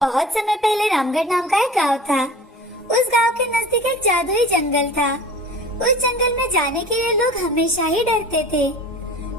बहुत समय पहले रामगढ़ नाम का एक गांव था। उस गांव के नजदीक एक जादुई जंगल था। उस जंगल में जाने के लिए लोग हमेशा ही डरते थे,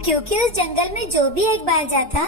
क्योंकि उस जंगल में जो भी एक बार जाता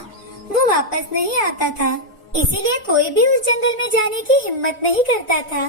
वो वापस नहीं आता था। इसीलिए कोई भी उस जंगल में जाने की हिम्मत नहीं करता था।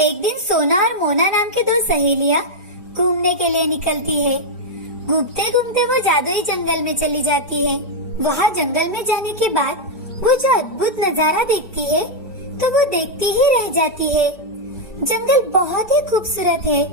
एक दिन सोना और मोना नाम के दो सहेलियां घूमने के लिए निकलती है। घूमते घूमते वो जादुई जंगल में चली जाती है। वहाँ जंगल में जाने के बाद वो जो अद्भुत नजारा देखती है तो वो देखती ही रह जाती है। जंगल बहुत ही खूबसूरत है।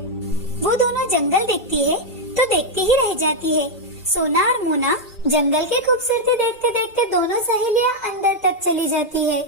वो दोनों जंगल देखती है तो देखती ही रह जाती है। सोना और मोना जंगल की खूबसूरती देखते देखते दोनों सहेलियां अंदर तक चली जाती है।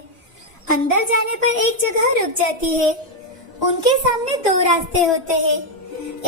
अंदर जाने पर एक जगह रुक जाती है। उनके सामने दो रास्ते होते हैं।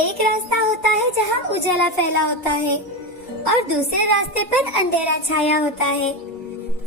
एक रास्ता होता है जहाँ उजाला फैला होता है और दूसरे रास्ते पर अंधेरा छाया होता है।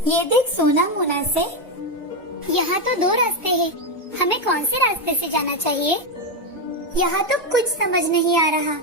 ये देख सोना मोना से, यहाँ तो दो रास्ते हैं, हमें कौन से रास्ते से जाना चाहिए? यहाँ तो कुछ समझ नहीं आ रहा।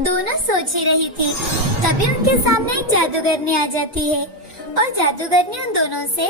दोनों सोच ही रही थी, तभी उनके सामने एक जादूगरनी आ जाती है और जादूगरनी उन दोनों से,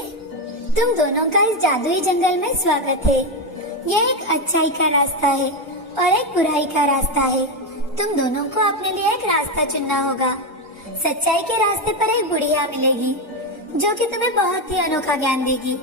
तुम दोनों का इस जादुई जंगल में स्वागत है। यह एक अच्छाई का रास्ता है और एक बुराई का रास्ता है। तुम दोनों को अपने लिए एक रास्ता चुनना होगा। सच्चाई के रास्ते पर एक बुढ़िया मिलेगी जो कि तुम्हें बहुत ही अनोखा ज्ञान देगी।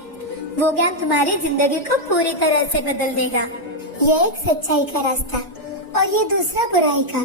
वो ज्ञान तुम्हारी जिंदगी को पूरी तरह से बदल देगा। ये एक सच्चाई का रास्ता और ये दूसरा बुराई का।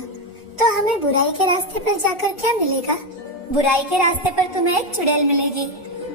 तो हमें बुराई के रास्ते पर जाकर क्या मिलेगा? बुराई के रास्ते पर तुम्हें एक चुड़ैल मिलेगी।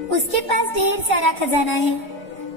उसके पास ढेर सारा खजाना है।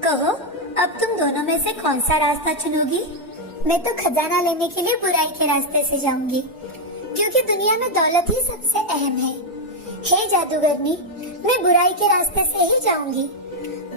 कहो, अब तुम दोनों में से कौन सा रास्ता चुनोगी? मैं तो खजाना लेने के लिए बुराई के रास्ते से जाऊंगी, क्योंकि दुनिया में दौलत ही सबसे अहम है। हे जादूगरनी, मैं बुराई के रास्ते से ही जाऊंगी।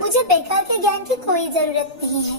मुझे बेकार के ज्ञान की कोई जरूरत नहीं है।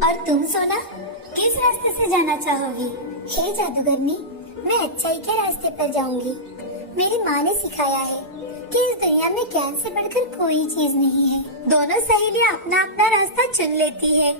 और तुम सोना, किस रास्ते से जाना चाहोगी? हे जादूगरनी, मैं अच्छाई के रास्ते पर जाऊंगी। मेरी माँ ने सिखाया है कि इस दुनिया में ज्ञान से बढ़कर कोई चीज नहीं है। दोनों सहेलियां अपना अपना रास्ता चुन लेती है।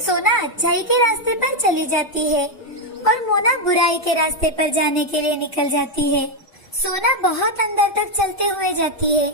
सोना अच्छाई के रास्ते पर चली जाती है और मोना बुराई के रास्ते पर जाने के लिए निकल जाती है। सोना बहुत अंदर तक चलते हुए जाती है।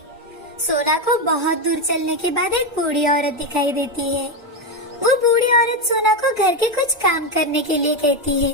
सोना को बहुत दूर चलने के बाद एक बूढ़ी औरत दिखाई देती है। वो बूढ़ी औरत सोना को घर के कुछ काम करने के लिए कहती है।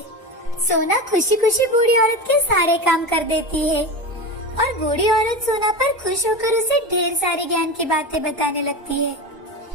सोना खुशी खुशी बूढ़ी औरत के सारे काम कर देती है और बूढ़ी औरत सोना पर खुश होकर उसे ढेर सारी ज्ञान की बातें बताने लगती है।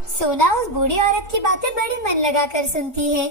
सोना उस बूढ़ी औरत की बातें बड़ी मन लगाकर सुनती है।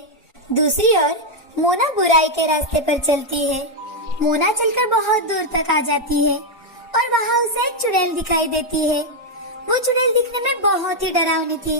दूसरी ओर मोना बुराई के रास्ते पर चलती है। मोना चलकर बहुत दूर तक आ जाती है और वहाँ उसे एक चुड़ैल दिखाई देती है। वो चुड़ैल दिखने में बहुत ही डरावनी थी।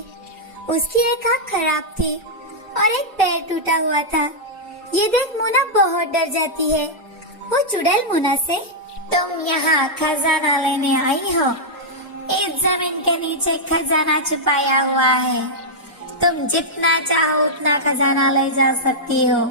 उसकी एक आँख खराब थी और एक पैर टूटा हुआ था। ये देख मोना बहुत डर जाती है। वो चुड़ैल मोना से, तुम यहाँ खजाना लेने आई हो? इस जमीन के नीचे खजाना छुपाया हुआ है। तुम जितना चाहो उतना खजाना ले जा सकती हो,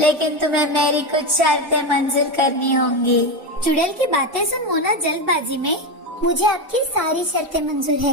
लेकिन तुम्हें मेरी कुछ शर्तें मंजूर करनी होंगी। चुड़ैल की बातें सुन मोना जल्दबाजी में, मुझे आपकी सारी शर्तें मंजूर है।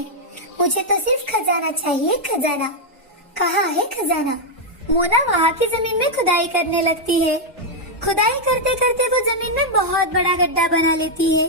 मुझे तो सिर्फ खजाना चाहिए। खजाना कहाँ है? खजाना। मोना वहाँ की जमीन में खुदाई करने लगती है। खुदाई करते करते वो जमीन में बहुत बड़ा गड्ढा बना लेती है,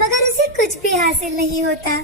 मगर उसे कुछ भी हासिल नहीं होता।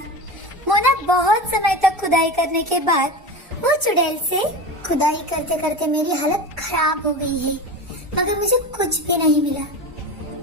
मोना बहुत समय तक खुदाई करने के बाद वो चुड़ैल से, खुदाई करते करते मेरी हालत खराब हो गई है, मगर मुझे कुछ भी नहीं मिला।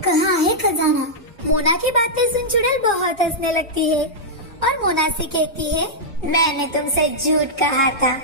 कहाँ है खजाना? मोना की बातें सुन चुड़ैल बहुत हंसने लगती है और मोना से कहती है, मैंने तुमसे झूठ कहा था।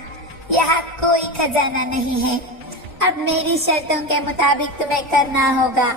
यहाँ कोई खजाना नहीं है। अब मेरी शर्तों के मुताबिक तुम्हें करना होगा।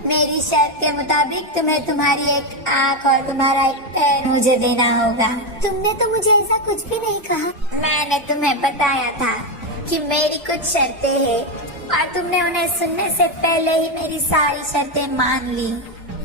मेरी शर्त के मुताबिक तुम्हें तुम्हारी एक आँख और तुम्हारा एक पैर मुझे देना होगा। तुमने तो मुझे ऐसा कुछ भी नहीं कहा। मैंने तुम्हें बताया था कि मेरी कुछ शर्तें हैं और तुमने उन्हें सुनने से पहले ही मेरी सारी शर्तें मान ली।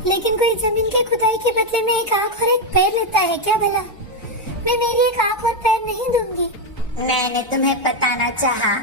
लेकिन कोई जमीन के खुदाई के बदले में एक आँख और एक पैर लेता है क्या भला? मैं मेरी एक आँख और पैर नहीं दूंगी। मैंने तुम्हें बताना चाहा,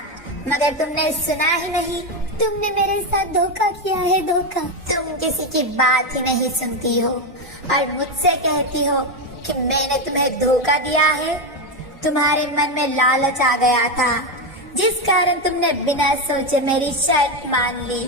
मगर तुमने सुना ही नहीं। तुमने मेरे साथ धोखा किया है, धोखा। तुम किसी की बात ही नहीं सुनती हो और मुझसे कहती हो कि मैंने तुम्हें धोखा दिया है। तुम्हारे मन में लालच आ गया था, जिस कारण तुमने बिना सोचे मेरी शर्त मान ली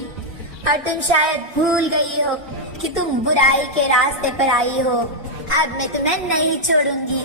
और तुम शायद भूल गई हो कि तुम बुराई के रास्ते पर आई हो। अब मैं तुम्हें नहीं छोड़ूंगी।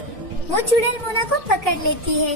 वो चुड़ैल मोना को पकड़ लेती है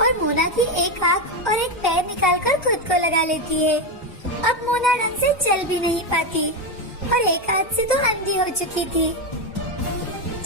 और मोना की एक आँख और एक पैर निकालकर खुद को लगा लेती है। अब मोना ढंग से चल भी नहीं पाती और एक हाथ से तो अंधी हो चुकी थी।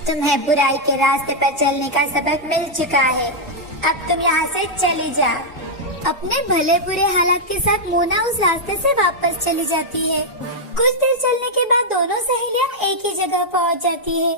तुम्हें बुराई के रास्ते पर चलने का सबक मिल चुका है, अब तुम यहाँ से चली जा। अपने भले बुरे हालात के साथ मोना उस रास्ते से वापस चली जाती है। कुछ देर चलने के बाद दोनों सहेलियां एक ही जगह पहुँच जाती है,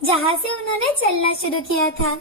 जहाँ से उन्होंने चलना शुरू किया था।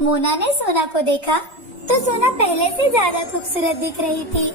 मोना ने सोना को देखा तो सोना पहले से ज्यादा खूबसूरत दिख रही थी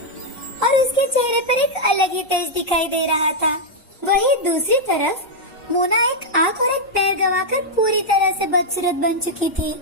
और उसके चेहरे पर एक अलग ही तेज दिखाई दे रहा था। वहीं दूसरी तरफ मोना एक आँख और एक पैर गंवाकर पूरी तरह से बदसूरत बन चुकी थी।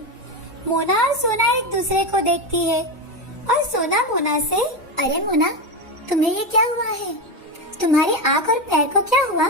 मोना और सोना एक दूसरे को देखती है और सोना मोना से, अरे मोना, तुम्हें ये क्या हुआ है? तुम्हारी आँख और पैर को क्या हुआ?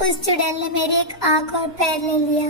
उस चुड़ैल ने मेरी एक आँख और पैर ले लिया।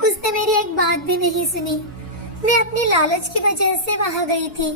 उसने मेरी एक बात भी नहीं सुनी। मैं अपनी लालच की वजह से वहाँ गई थी,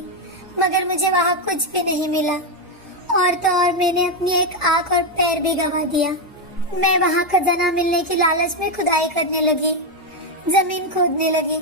मगर मुझे वहाँ कुछ भी नहीं मिला। और तो और मैंने अपनी एक आँख और पैर भी गंवा दिया। मैं वहाँ खजाना मिलने की लालच में खुदाई करने लगी, जमीन खोदने लगी,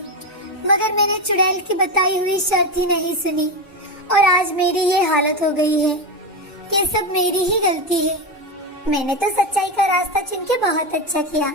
मगर मैंने चुड़ैल की बताई हुई शर्त ही नहीं सुनी और आज मेरी ये हालत हो गई है। ये सब मेरी ही गलती है। मैंने तो सच्चाई का रास्ता चुन के बहुत अच्छा किया।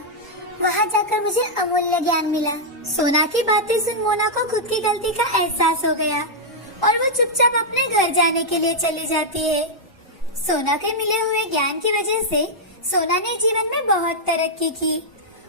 वहाँ जाकर मुझे अमूल्य ज्ञान मिला। सोना की बातें सुन मोना को खुद की गलती का एहसास हो गया और वो चुपचाप अपने घर जाने के लिए चली जाती है। सोना के मिले हुए ज्ञान की वजह से सोना ने जीवन में बहुत तरक्की की।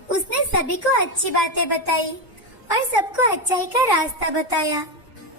उसने सभी को अच्छी बातें बताई और सबको अच्छाई का रास्ता बताया।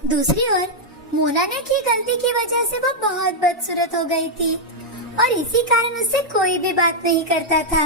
दूसरी ओर मोना ने की गलती की वजह से वो बहुत बदसूरत हो गई थी और इसी कारण उससे कोई भी बात नहीं करता था।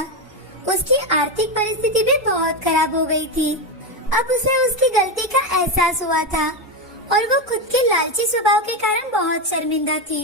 उसकी आर्थिक परिस्थिति भी बहुत खराब हो गई थी। अब उसे उसकी गलती का एहसास हुआ था और वो खुद के लालची स्वभाव के कारण बहुत शर्मिंदा थी।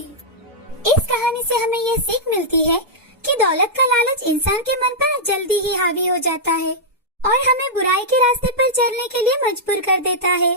इस कहानी से हमें ये सीख मिलती है कि दौलत का लालच इंसान के मन पर जल्दी ही हावी हो जाता है और हमें बुराई के रास्ते पर चलने के लिए मजबूर कर देता है।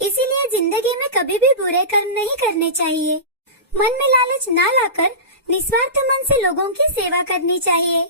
इसीलिए जिंदगी में कभी भी बुरे कर्म नहीं करने चाहिए। मन में लालच ना लाकर निस्वार्थ मन से लोगों की सेवा करनी चाहिए।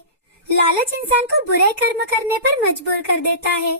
लालच इंसान को बुरे कर्म करने पर मजबूर कर देता है।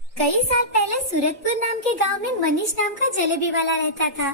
कई साल पहले सूरतपुर नाम के गांव में मनीष नाम का जलेबी वाला रहता था।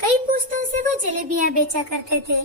कई पुश्तों से वो जलेबियां बेचा करते थे।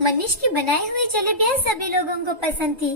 मनीष की बनाई हुई जलेबियां सभी लोगों को पसंद थी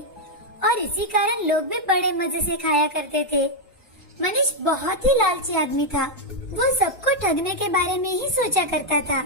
और इसी कारण लोग भी बड़े मजे से खाया करते थे। मनीष बहुत ही लालची आदमी था। वो सबको ठगने के बारे में ही सोचा करता था।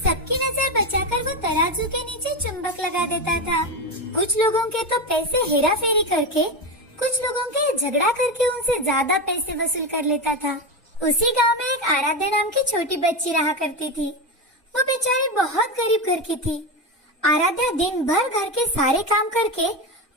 सबकी नजर बचाकर वो तराजू के नीचे चुंबक लगा देता था। कुछ लोगों के तो पैसे हेरा फेरी करके, कुछ लोगों के झगड़ा करके उनसे ज्यादा पैसे वसूल कर लेता था। उसी गांव में एक आराध्या नाम की छोटी बच्ची रहा करती थी। वो बेचारी बहुत गरीब घर की थी। आराध्या दिन भर घर के सारे काम करके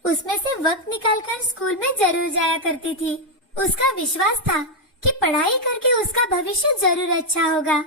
उसमें से वक्त निकालकर स्कूल में जरूर जाया करती थी। उसका विश्वास था कि पढ़ाई करके उसका भविष्य जरूर अच्छा होगा।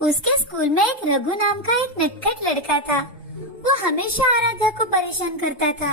उसके स्कूल में एक रघु नाम का एक नटखट लड़का था। वो हमेशा आराध्या को परेशान करता था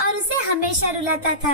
और उसे हमेशा रुलाता था।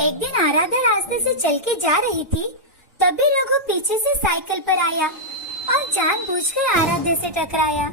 एक दिन आराध्या रास्ते से चल के जा रही थी, तभी रघु पीछे से साइकिल पर आया और जानबूझकर आराध्या से टकराया।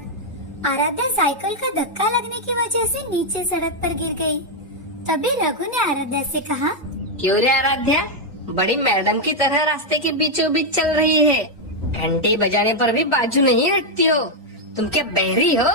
आराध्या साइकिल का धक्का लगने की वजह से नीचे सड़क पर गिर गई। तभी रघु ने आराध्या से कहा, क्यों रे आराध्या, बड़ी मैडम की तरह रास्ते के बीचों बीच चल रही है। घंटी बजाने पर भी बाजू नहीं रखती हो। तुम क्या बहरी हो?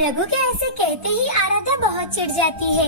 रघु के ऐसे कहते ही आराध्या बहुत चिढ़ जाती है।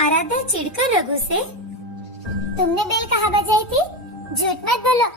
आराध्या चिढ़कर रघु से, तुमने बेल कहाँ बजाई थी? झूठ मत बोलो।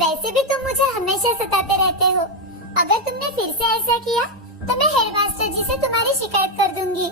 वैसे भी तुम मुझे हमेशा सताते रहते हो। अगर तुमने फिर से ऐसा किया तो मैं हेडमास्टर जी से तुम्हारी शिकायत कर दूंगी।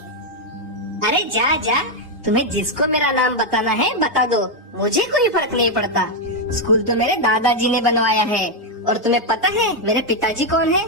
अरे जा जा, तुम्हें जिसको मेरा नाम बताना है बता दो, मुझे कोई फर्क नहीं पड़ता। स्कूल तो मेरे दादाजी ने बनवाया है और तुम्हें पता है मेरे पिताजी कौन है?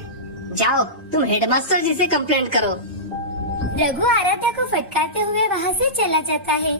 जाओ तुम हेडमास्टर जी से कंप्लेंट करो। रघु आराध्या को फटकारते हुए वहाँ से चला जाता है।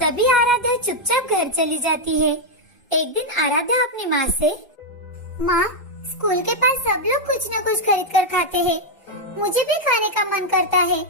तभी आराध्या चुपचाप घर चली जाती है। एक दिन आराध्या अपनी माँ से, माँ, स्कूल के पास सब लोग कुछ न कुछ खरीद कर खाते हैं। मुझे भी खाने का मन करता है,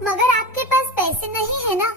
मगर आपके पास पैसे नहीं है ना,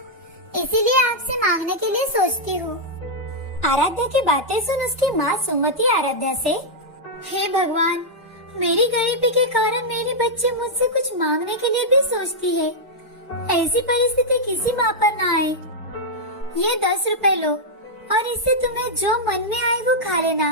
इसीलिए आपसे मांगने के लिए सोचती हूँ। आराध्या की बातें सुन उसकी माँ सुमति आराध्या से, हे भगवान, मेरी गरीबी के कारण मेरे बच्चे मुझसे कुछ मांगने के लिए भी सोचती है। ऐसी परिस्थिति किसी माँ पर ना आए। ये 10 रुपए लो, और इससे तुम्हें जो मन में आए वो खा लेना।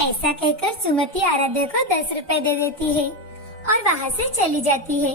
ऐसा कहकर सुमति आराध्या को 10 रुपए दे देती है और वहाँ से चली जाती है।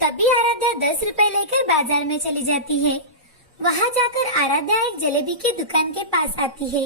तभी आराध्या 10 रुपए लेकर बाजार में चली जाती है। वहाँ जाकर आराध्या एक जलेबी की दुकान के पास आती है।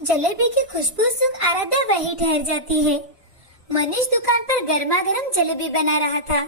जलेबी की खुशबू सुन आराध्या वहीं ठहर जाती है। मनीष दुकान पर गर्मा गर्म जलेबी बना रहा था।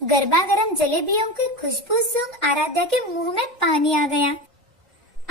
गर्मा गर्म जलेबियों की खुशबू सुन आराध्या के मुंह में पानी आ गया।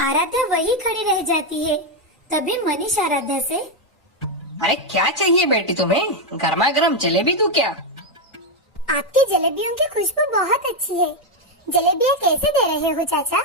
आराध्या वहीं खड़ी रह जाती है। तभी मनीष आराध्या से, अरे क्या चाहिए बेटी तुम्हें? गर्मा गर्म जलेबी दूं क्या? आपकी जलेबियों की खुशबू बहुत अच्छी है। जलेबियाँ कैसे दे रहे हो चाचा?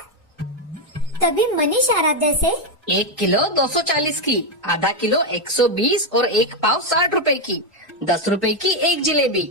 तभी मनीष आराध्या से, 1 किलो 240 की, आधा किलो 120 और 1 पाव 60 रुपए की, 10 रुपए की एक जलेबी।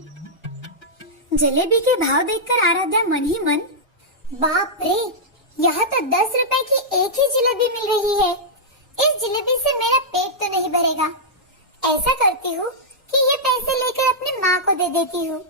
जलेबी के भाव देखकर आराध्या मन ही मन, बाप रे, यहाँ तो 10 रुपए की एक ही जलेबी मिल रही है। इस जलेबी से मेरा पेट तो नहीं भरेगा। ऐसा करती हूँ कि ये पैसे लेकर अपनी माँ को दे देती हूँ।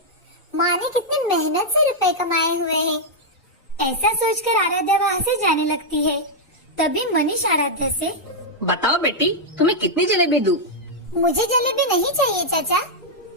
माँ ने कितनी मेहनत से रुपए कमाए हुए हैं। ऐसा सोचकर आराध्या वहाँ से जाने लगती है। तभी मनीष आराध्या से, बताओ बेटी तुम्हें कितनी जलेबी दूं? मुझे जलेबी नहीं चाहिए चाचा,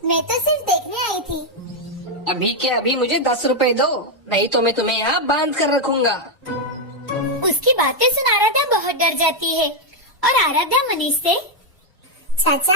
मैं तो सिर्फ देखने आई थी। अभी के अभी मुझे 10 रुपए दो, नहीं तो मैं तुम्हें यहाँ बांध कर रखूंगा। उसकी बातें सुन आराध्या बहुत डर जाती है और आराध्या मनीष से, चाचा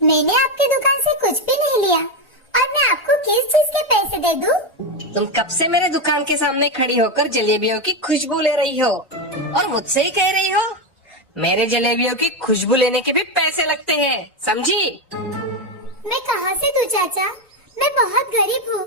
मैंने आपकी दुकान से कुछ भी नहीं लिया और मैं आपको किस चीज के पैसे दे दूं? तुम कब से मेरे दुकान के सामने खड़ी होकर जलेबियों की खुशबू ले रही हो और मुझसे ही कह रही हो मेरे जलेबियों की खुशबू लेने के भी पैसे लगते हैं, समझी? मैं कहाँ से दूं चाचा, मैं बहुत गरीब हूँ।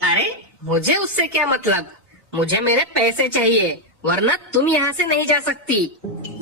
अरे मुझे उससे क्या मतलब, मुझे मेरे पैसे चाहिए वरना तुम यहाँ से नहीं जा सकती।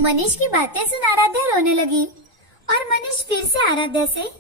मनीष की बातें सुन आराध्या रोने लगी और मनीष फिर से आराध्या से,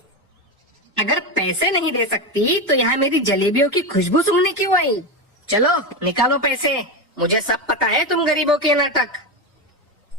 अगर पैसे नहीं दे सकती तो यहाँ मेरी जलेबियों की खुशबू सूंघने क्यों आई? चलो निकालो पैसे, मुझे सब पता है तुम गरीबों के नाटक।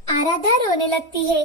आराध्या रोने लगती है।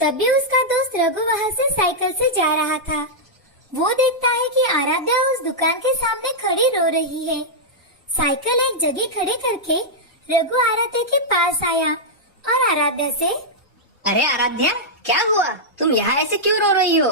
तभी उसका दोस्त रघु वहाँ से साइकिल से जा रहा था। वो देखता है कि आराध्या उस दुकान के सामने खड़ी रो रही है। साइकिल एक जगह खड़े करके रघु आराध्या के पास आया और आराध्या से, अरे आराध्या क्या हुआ, तुम यहाँ ऐसे क्यों रो रही हो?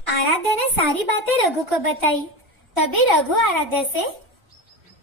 आराध्या ने सारी बातें रघु को बताई। तभी रघु आराध्या से,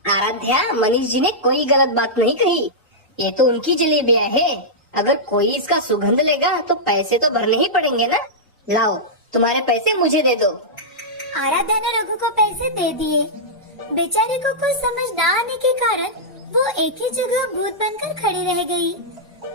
आराध्या मनीष जी ने कोई गलत बात नहीं कही, ये तो उनकी जलेबियाँ है। अगर कोई इसका सुगंध लेगा तो पैसे तो भरने ही पड़ेंगे ना। लाओ तुम्हारे पैसे मुझे दे दो। आराध्या ने रघु को पैसे दे दिए। बेचारी को कुछ समझ न आने के कारण वो एक ही जगह भूत बनकर खड़ी रह गई।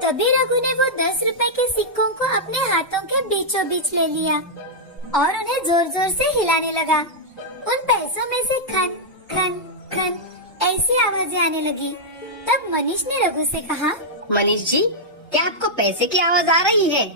तभी रघु ने वो 10 रुपए के सिक्कों को अपने हाथों के बीचों बीच ले लिया और उन्हें जोर जोर से हिलाने लगा। उन पैसों में से खन खन खन ऐसी आवाजें आने लगी। तब मनीष ने रघु से कहा, मनीष जी क्या आपको पैसे की आवाज आ रही है?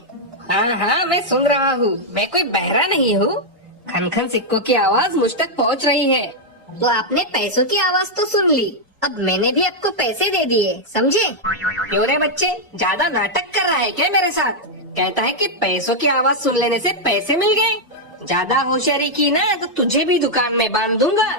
हाँ हाँ मैं सुन रहा हूँ, मैं कोई बहरा नहीं हूँ। खन खन सिक्कों की आवाज मुझ तक पहुँच रही है। तो आपने पैसों की आवाज तो सुन ली, अब मैंने भी आपको पैसे दे दिए, समझे? क्यों रे बच्चे, ज्यादा नाटक कर रहा है क्या मेरे साथ? कहता है कि पैसों की आवाज सुन लेने से पैसे मिल गए। ज्यादा होशियारी की ना तो तुझे भी दुकान में बांध दूंगा।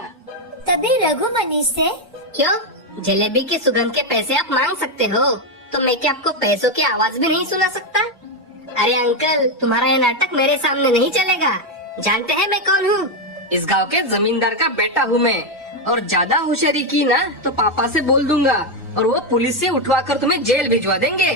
तभी रघु मनीष से, क्यों जलेबी के सुगंध के पैसे आप मांग सकते हो, तो मैं क्या आपको पैसों की आवाज भी नहीं सुना सकता? अरे अंकल तुम्हारा ये नाटक मेरे सामने नहीं चलेगा। जानते हैं मैं कौन हूँ? इस गांव के जमींदार का बेटा हूँ मैं, और ज्यादा होशियारी की ना तो पापा से बोल दूंगा और वो पुलिस से उठवा कर तुम्हें जेल भिजवा देंगे।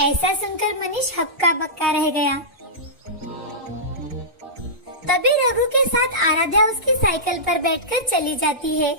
ऐसा सुनकर मनीष हक्का बक्का रह गया। तभी रघु के साथ आराध्या उसकी साइकिल पर बैठकर चली जाती है।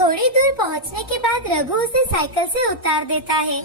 थोड़ी दूर पहुंचने के बाद रघु उसे साइकिल से उतार देता है।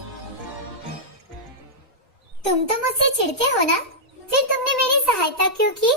तुम तो मुझसे चिढ़ते हो ना, फिर तुमने मेरी सहायता क्यों की?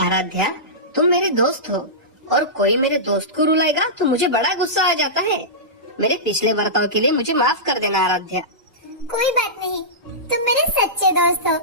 आराध्या तुम मेरे दोस्त हो और कोई मेरे दोस्त को रुलाएगा तो मुझे बड़ा गुस्सा आ जाता है। मेरे पिछले बर्ताव के लिए मुझे माफ कर देना आराध्या। कोई बात नहीं, तुम मेरे सच्चे दोस्त हो।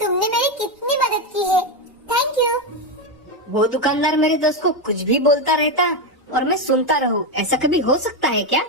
तुमने मेरी कितनी मदद की है, थैंक यू। वो दुकानदार मेरे दोस्त को कुछ भी बोलता रहता और मैं सुनता रहूं, ऐसा कभी हो सकता है क्या?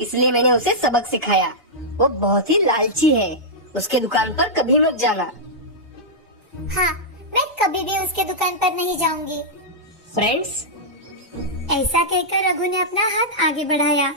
इसलिए मैंने उसे सबक सिखाया। वो बहुत ही लालची है, उसके दुकान पर कभी मत जाना। हाँ, मैं कभी भी उसके दुकान पर नहीं जाऊंगी। फ्रेंड्स, ऐसा कहकर रघु ने अपना हाथ आगे बढ़ाया।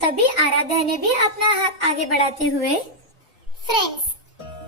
तभी आराध्या ने भी अपना हाथ आगे बढ़ाते हुए, फ्रेंड्स।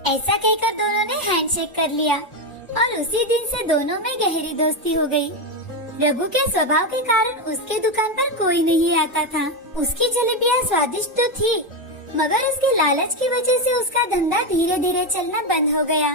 ऐसा कहकर दोनों ने हैंडशेक कर लिया और उसी दिन से दोनों में गहरी दोस्ती हो गई। रघु के स्वभाव के कारण उसके दुकान पर कोई नहीं आता था। उसकी जलेबियाँ स्वादिष्ट तो थी, मगर उसके लालच की वजह से उसका धंधा धीरे धीरे चलना बंद हो गया।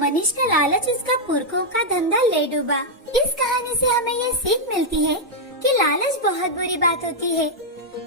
मनीष का लालच उसका पुरखों का धंधा ले डूबा। इस कहानी से हमें ये सीख मिलती है कि लालच बहुत बुरी बात होती है।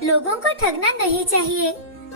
लोगों को ठगना नहीं चाहिए।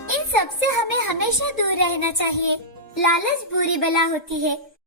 इन सब से हमें हमेशा दूर रहना चाहिए। लालच बुरी बला होती है।